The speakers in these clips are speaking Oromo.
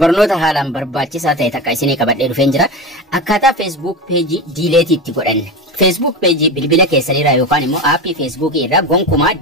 barnoota haalaan barbaachisaa ta'e takka isinii qabadhee dhufeen jira. Akkaataa Facebook page delete itti godhanne. Facebook page bilbila keessanirraa yookaan immoo aappii Facebook irraa gonkumaa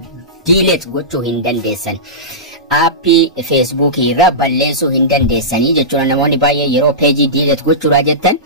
delete gochuu hin dandeessan. Aappii Facebook irraa balleessuu hin dandeessanii jechuudha. Namoonni baay'ee yeroo page delete gochuudhaa jettan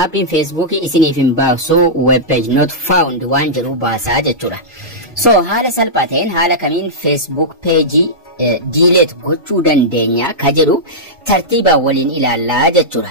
aappii Facebook isiniif hin baasu web page not found waan jedhu baasaa jechuudha. So haala salphaa ta'een haala kamiin Facebook page delete gochuu dandeenya ka jedhu tartiibaan waliin ilaallaa jechuudha.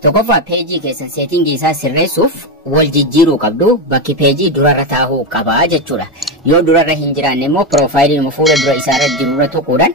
Tokkoffaa page keessan setting isaa sirreessuuf wal jijjiiruu qabdu. Bakki page durarra taa'uu qaba jechuudha. Yoo durarra hin jiraanne immoo profile fuula dura isaarra jirurra tuquudhaan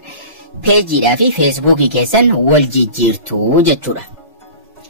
page fi Facebook keessan wal jijjiirtu jechuudha.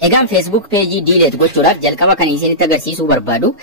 Egaan Facebook page delete gochuudhaaf jalqaba kan isinitti agarsiisuu barbaadu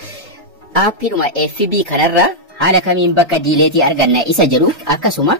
aappiidhuma FB kanarra haala kamiin bakka delete arganna isa jedhu akkasuma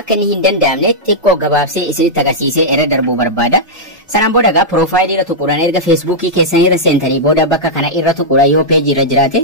akka inni hin danda'amne xiqqoo gabaabsee isinitti agarsiisee irra darbuu barbaada. Sanaan booda gaa profile irra tuquudhaan erga Facebook keessan irra seentanii booda bakka kana irra tuquudhaan yoo page irra jiraate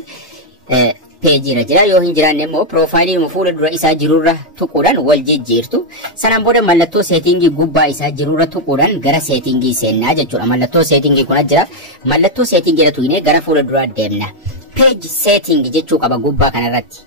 page irra jira yoo hin jiraanne immoo profile fuula dura isaa jirurra tuquudhaan wal jijjiirtu. Sanaan booda mallattoo setting gubbaa isaa jirurra tuquudhaan gara setting seennaa jechuudha. Mallattoo setting kun jira. Mallattoo setting irra tuqnee gara fuula duraa deemna. Page setting jechuu qaba gubbaa kanarratti.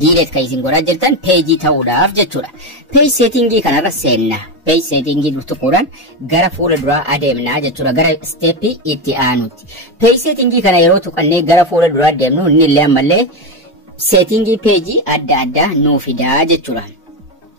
Delete kan isin godhaa jirtan page ta'uudhaaf jechuudha. Page setting kanarra seenna. Page setting tuquudhaan gara fuula duraa adeemna jechuudha. Gara step itti aanutti. Page setting kana yeroo tuqannee gara fuula duraa deemnu innillee ammallee setting page adda addaa nuu fidaa jechuudha.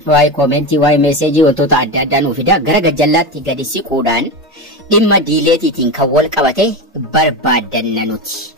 Waa'ee commentii, waa'ee message wantoota adda addaa nuu fidaa. Gara gajjallaatti gadi siquudhaan dhimma deleteetiin kan wal qabate barbaadanna nuti.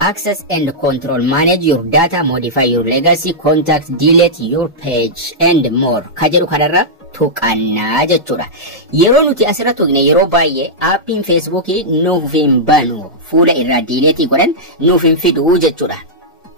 Access and control, manage your data, modify your legacy, contact, delete your page and more. Kajedhu kanarra tuqannaa jechuudha. Yeroo nuti asirra tuqne yeroo baay'ee aappiin Facebook nuuf hin banu fuula irraa delete godhan nuuf hin fidu jechuudha.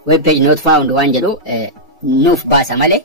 Web page not found waan jedhu nuuf baasa malee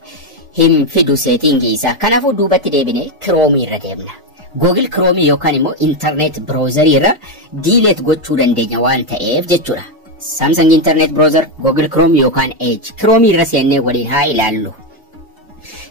hin fidu setting isaa. Kanaafuu duubatti deebine Chrome irra deemna. Google Chrome yookaan immoo internet browser irra delete gochuu dandeenya waan ta'eef jechuudha. Samsung internet browser, Google Chrome yookaan Edge. Chrome irra seennee waliin haa ilaallu.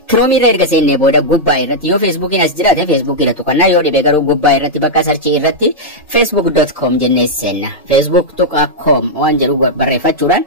Chrome irra erga seennee booda gubbaa irratti yoo Facebookiin as jiraate Facebook irra tuqannaa yoo dhibe garuu gubbaa irratti bakka sarchii irratti facebook.com jennee seenna. facebook.com waan jedhu barreeffachuudhaan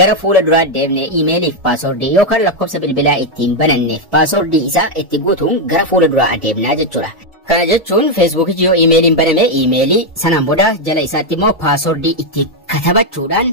gara fuula duraa deemnee emailiif paaswordii yookaan lakkoofsa bilbilaa ittiin bananneef paaswordii isaa itti guutuun gara fuula duraa adeemnaa jechuudha. Kana jechuun Facebook yoo emailiin baname emailii sanaan booda jala isaatti immoo paaswordii itti katabachuudhaan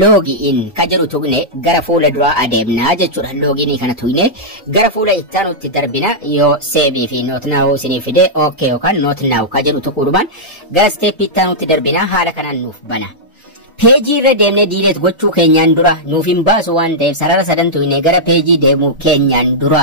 login ka jedhu tuqne gara fuula duraa adeemnaa jechuudha. Loginii kana tuqne gara fuula itti aanutti darbina yoo save fi not now isiniif fide okay yookaan not now ka jedhu tuquudhumaan gara step itti aanutti darbina. Haala kanaan nuuf bana. Page irra deemnee delete gochuu keenyaan dura nuuf hin baasu waan ta'eef sarara sadan tuqnee gara page deemuu keenyaan dura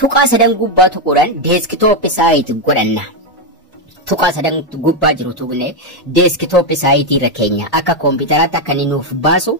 tuqaa sadan gubbaa tuquudhaan desktop site godhanna. Tuqaa sadan gubbaa jiru tuqnee desktop site irra keenya akka koompitaraatti akka inni nuuf baasu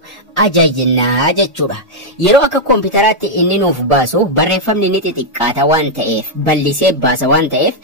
ajajnaa jechuudha. Yeroo akka koompitaraatti inni nuuf baasu barreeffamni ni xixiqqaata waan ta'eef bal'isee baasa waan ta'eef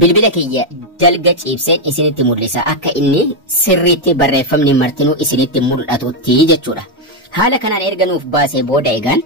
bilbila kiyya dalga ciibseen isinitti mul'isa akka inni sirriitti barreeffamni martinuu isinitti mul'atutti jechuudha. Haala kanaan erga nuuf baasee booda egaan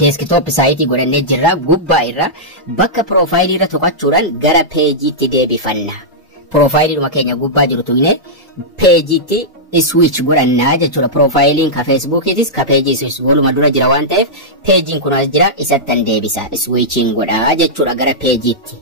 desktop site godhannee jirra. Gubbaa irra bakka profile irra tuqachuudhaan gara peejiitti deebifanna. Profileidhuma keenya gubbaa jiru tuqne peejiitti switch godhannaa jechuudha. Profilein ka Facebookiitis ka peejiis waluma dura jira waan ta'eef peejiin kun as jira isattan deebisa. Switching godhaa jechuudha gara peejiitti.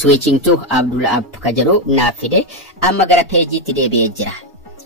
Switching to Abdul App ka jedhu naaf fide amma gara peejiitti deebi'ee jira.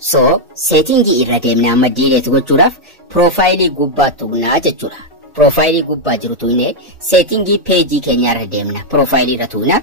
So setting irra deemna amma delete gochuudhaaf profile gubbaa tuqnaa jechuudha. Profile gubbaa jiru tuqne setting page keenya irra deemna. Profile irra tuqna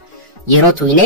yeroo tuqne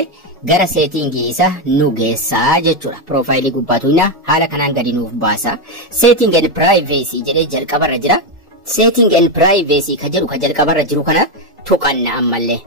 gara setting isa nu geessaa jechuudha. Profile gubbaa tuqna haala kanaan gadi nuuf baasa. Setting and privacy jedhee jalqabarra jira. Setting and privacy ka jedhu ka jalqabarra jiru kana tuqanna ammallee.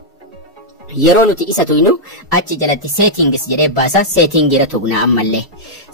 Yeroo nuti isa tuqnu achi jalatti settings jedhee baasa. Setting irra tuqna ammallee.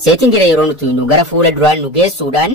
Setting irra yeroo nuti tuqnu gara fuula duraan nu geessuudhaan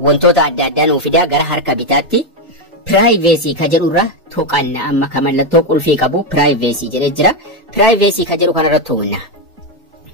wantoota adda addaa nuuf fidaa gara harka bitaatti privacy ka jedhurra tuqanna amma ka mallattoo qulfii qabu privacy jedhee jira. Privacy ka jedhu kanarra tuqna.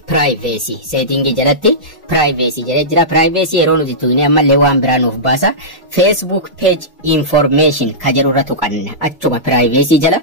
Privacy setting jalatti privacy jedhee jira. Privacy yeroo nuti tuqne ammallee waan biraa nuuf baasa. Facebook page information ka jedhurra tuqanna achuma privacy jala.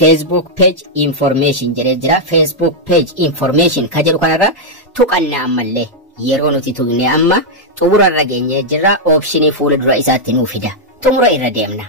Facebook page information jedhee jira. Facebook page information ka jedhu kanarra tuqanna ammallee yeroo nuti tuqne amma xumurarra geenyee jirra. Optionii fuula dura isaatti nuu fida. Xumura irra deemna.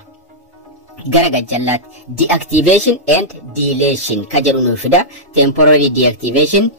Gara gajjallaatti deactivation and deletion ka jedhu nuu fida. Temporary deactivation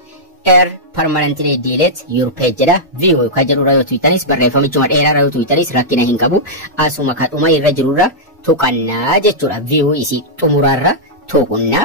permanently delete your page jedha. View ka jedhu yoo tuqxanis barreeffamichuma dheeraa yoo tuqxanis rakkina hin qabu. Asuma kadhuma irra jirurra tuqannaa jechuudha. View isi xumurarra tuqunna.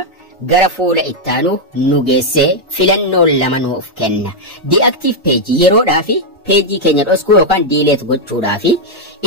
Gara fuula ittaanu nu geessee filannoo lama nuuf kenna. Deactive page yeroodhaa fi page keenya dhoksu yookaan delete gochuudhaa fi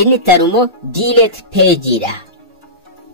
inni ittaanu immoo delete page dha.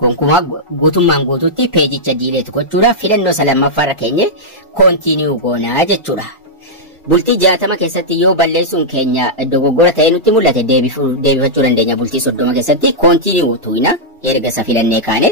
Gonkumaa guutummaan guutuutti peejicha delete gochuudhaaf filannoo lamaffaarra keenya continue goonaa jechuudha. Bultii 60 keessatti yoo balleessuun keenya dogoggora ta'ee nutti mul'ate deebifachuu dandeenya. Bultii 30 keessatti continue tuina erga isa filannee kaane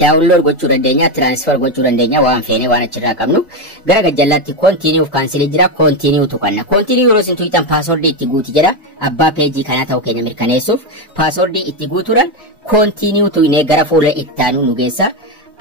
download gochuu dandeenya, transfer gochuu dandeenya waan feene waan achirraa qabnu. Gara gajjallaatti continue cancel jira. Continue tuqanna. Continue yeroo isin tuqxan password itti guuti jedha. Abbaa peejii kanaa ta'uu keenya mirkaneessuuf password itti guutuudhaan continue tuqnee gara fuula ittaanu nu geessa.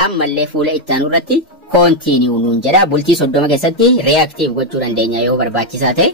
Ammallee fuula ittaanu irratti continue nuun jedha. Bultii 30 keessatti reactive gochuu dandeenya yoo barbaachisaa ta'e.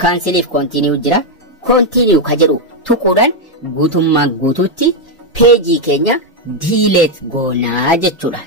Canceliif continue jira. Continue ka jedhu tuquudhaan guutummaan guutuutti peejii keenya delete goonaa jechuudha.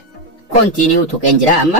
Continue tuqeen jira amma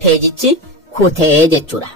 peejichi kutee jechuudha.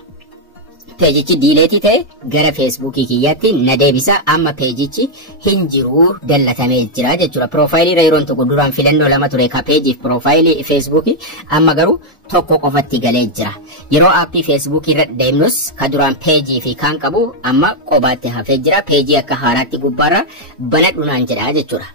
Peejichi delete ta'e gara Facebook kiyyaatti na deebisa. Amma peejichi hin jiru dallatamee jira jechuudha. Profile irra yeroon tokko duraan filannoo lama ture ka peejiif profile Facebook amma garuu tokko qofatti galee jira. Yeroo aappii Facebook irra deemnus ka duraan peejii fi kan qabu amma qobaatti hafee jira. Peejii akka haaraatti gubbaarra banadhunaan jedha jechuudha.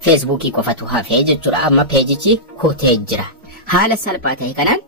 Facebook qofatu hafee jechuudha. Amma peejichi kutee jira. Haala salphaa ta'e kanaan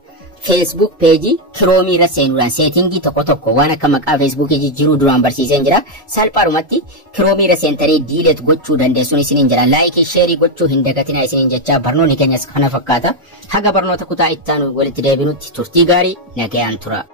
Facebook page Chrome irra seenuudhaan settingii tokko waan akka maqaa Facebook jijjiiruu duraan barsiiseen jira. Salphaadhumatti Chrome irra seentanii delete gochuu dandeessuun isiniin jira. Like share gochuu hin dagatinaa isiniin jecha barnoonni keenyas kana fakkaata. Haga barnoota kutaa ittaanu walitti deebinutti turtii gaarii nagayaan tura.